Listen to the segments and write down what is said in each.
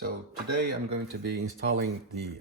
So today I'm going to be installing the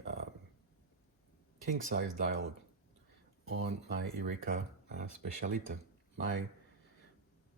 king size dial on my Eureka Specialità. My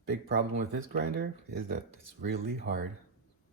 big problem with this grinder is that it's really hard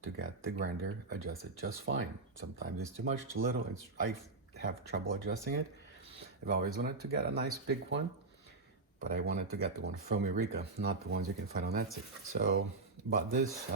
to get the grinder adjusted just fine. Sometimes it's too much, too little. I have trouble adjusting it. I've always wanted to get a nice big one, but I wanted to get the one from Eureka, not the ones you can find on Etsy. So bought this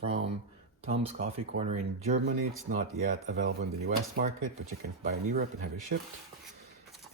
from Tom's Coffee Corner in Germany. It's not yet available in the US market, but you can buy in Europe and have it shipped.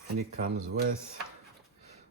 And it comes with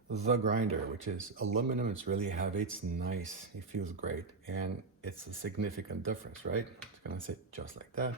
the grinder, which is aluminum. It's really heavy. It's nice. It feels great. And it's a significant difference, right? It's gonna sit just like that.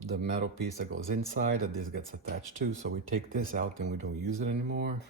The metal piece that goes inside that this gets attached to. So we take this out and we don't use it anymore.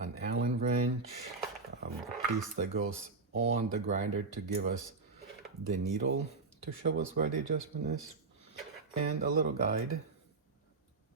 An Allen wrench, a piece that goes on the grinder to give us the needle to show us where the adjustment is, and a little guide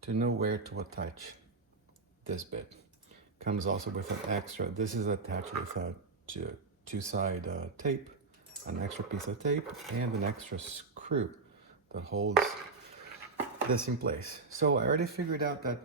to know where to attach this bit. Comes also with an extra, this is attached with a two-side tape, an extra piece of tape, and an extra screw that holds this in place. So I already figured out that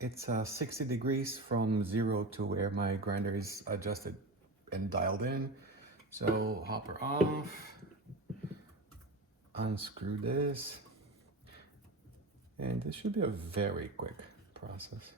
it's 60 degrees from 0 to where my grinder is adjusted and dialed in. So hopper off, unscrew this, and this should be a very quick process.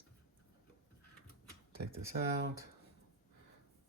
Take this out.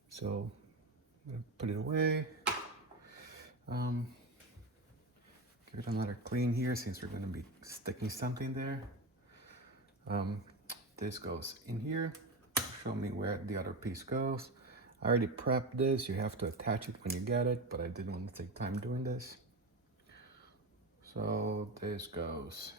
So I'm gonna put it away. Give it another clean here since we're gonna be sticking something there. This goes in here. Show me where the other piece goes. I already prepped this. You have to attach it when you get it, but I didn't want to take time doing this. So this goes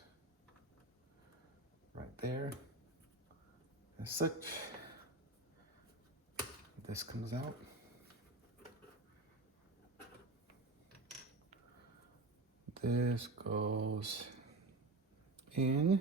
right there, as such. This comes out. This goes in.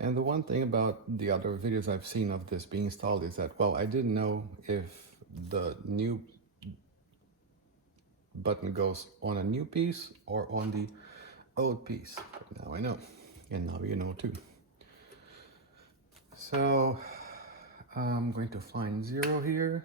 And the one thing about the other videos I've seen of this being installed is that, well, I didn't know if the new button goes on a new piece or on the old piece. But now I know, and now you know too. So I'm going to find 0 here,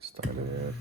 start it,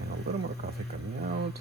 and a little more coffee coming out.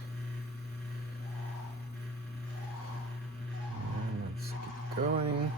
Let's keep going.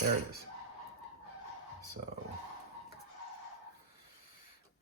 There it is. So I'm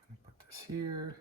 gonna put this here.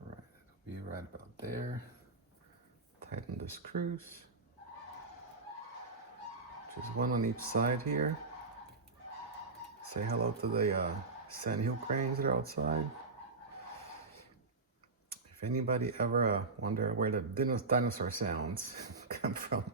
Right, it'll be right about there. Tighten the screws. Just one on each side here. Say hello to the sandhill cranes that are outside. If anybody ever wonder where the dinosaur sounds come from,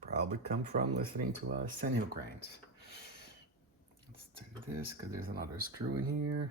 probably come from listening to sandhill cranes. Let's do this because there's another screw in here.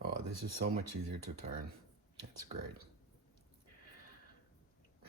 Oh, this is so much easier to turn. It's great.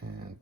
And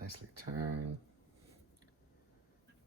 nicely turn.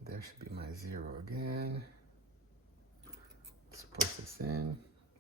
There should be my 0 again. Let's push this in.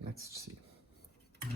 Let's see. Oh no,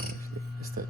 actually missed it.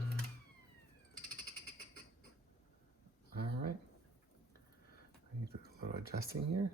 All right. I need to do a little adjusting here.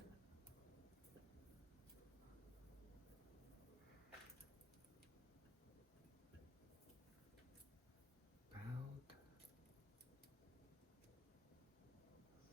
About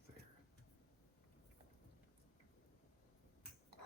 there.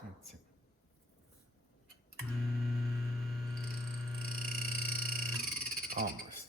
That's it. Almost.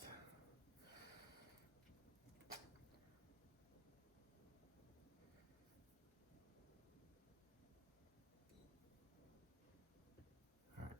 All right.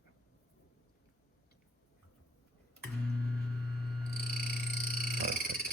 Perfect.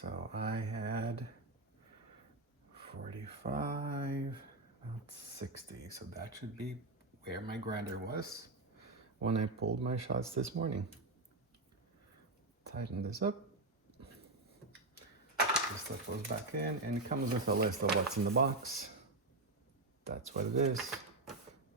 So I had 45, about 60. So that should be where my grinder was when I pulled my shots this morning. Tighten this up. This stuff goes back in, and it comes with a list of what's in the box. That's what it is.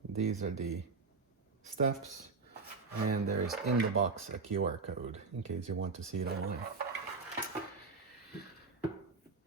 These are the steps, and there's in the box a QR code in case you want to see it online.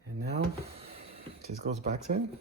And now this goes back in,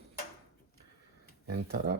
and ta-da,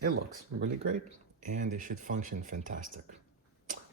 it looks really great, and it should function fantastic.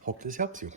Hope this helps you.